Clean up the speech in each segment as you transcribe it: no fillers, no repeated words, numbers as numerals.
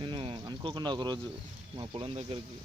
నేను అనుకోకుండా ఒకరోజు మా పొలం దగ్గరికి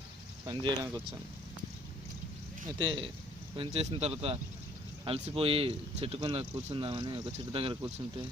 పని చేయడానికి వచ్చాను. అయితే పని చేసిన తర్వాత అలసిపోయి చెట్టు కింద కూర్చుందామని ఒక చెట్టు దగ్గర కూర్చుంటే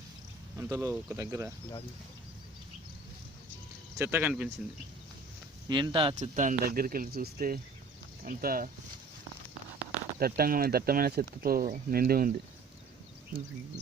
అంతలో ఒక దగ్గర చెత్త కనిపించింది. ఏంటా చెత్త అని దగ్గరికి వెళ్ళి చూస్తే అంతా దట్టమైన చెత్తతో నిండి ఉంది.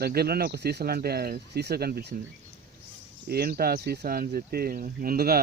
దగ్గరలోనే ఒక సీసా కనిపించింది. ఏంటా సీసా అని చెప్పి ముందుగా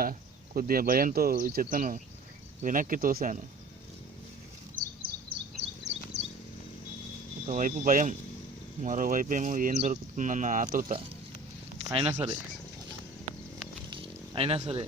కొద్దిగా భయంతో ఈ చెత్తను వెనక్కి తోసాను. ఒకవైపు భయం, మరోవైపు ఏమో ఏం దొరుకుతుందన్న ఆతృత. అయినా సరే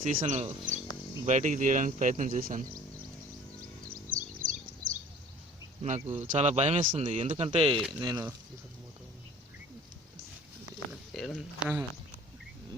సీసాను బయటికి తీయడానికి ప్రయత్నం చేశాను. నాకు చాలా భయం వేస్తుంది, ఎందుకంటే నేను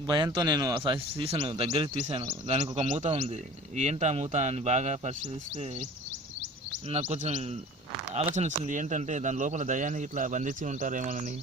భయంతో నేను సీసాను దగ్గరికి తీశాను. దానికి ఒక మూత ఉంది. ఏంటా మూత అని బాగా పరిశీలిస్తే నాకు కొంచెం ఆలోచన వచ్చింది. ఏంటంటే దాని లోపల దయ్యానికి ఇట్లా బంధించి ఉంటారేమోనని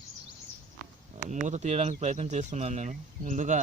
మూత తీయడానికి ప్రయత్నం చేస్తున్నాను. నేను ముందుగా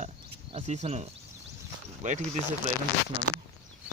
ఆ సీసాను బయటికి తీసే ప్రయత్నం చేస్తున్నాను.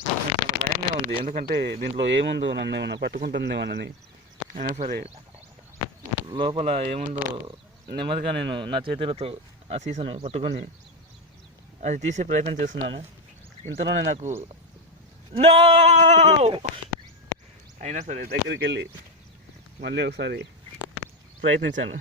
నాకు చాలా భయంగా ఉంది, ఎందుకంటే దీంట్లో ఏముందో నన్ను ఏమన్నా పట్టుకుంటుందేమోనని. అయినా సరే లోపల ఏముందో నెమ్మదిగా నేను నా చేతులతో ఆ సీసాను పట్టుకొని అది తీసే ప్రయత్నం చేస్తున్నాను. ఇంతలోనే నాకు నో అయినా సరే దగ్గరికి వెళ్ళి మళ్ళీ ఒకసారి ప్రయత్నించాను.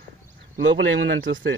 లోపల ఏముందని చూస్తే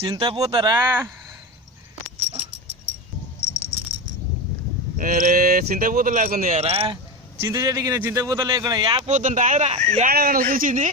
చింతపూతరా, అరే చింతపూత లేకుండా యారా, చింత చెట్టుకి చింతపూత లేకుండా యా పోతుంటారా, ఏడమైనా కూర్చింది.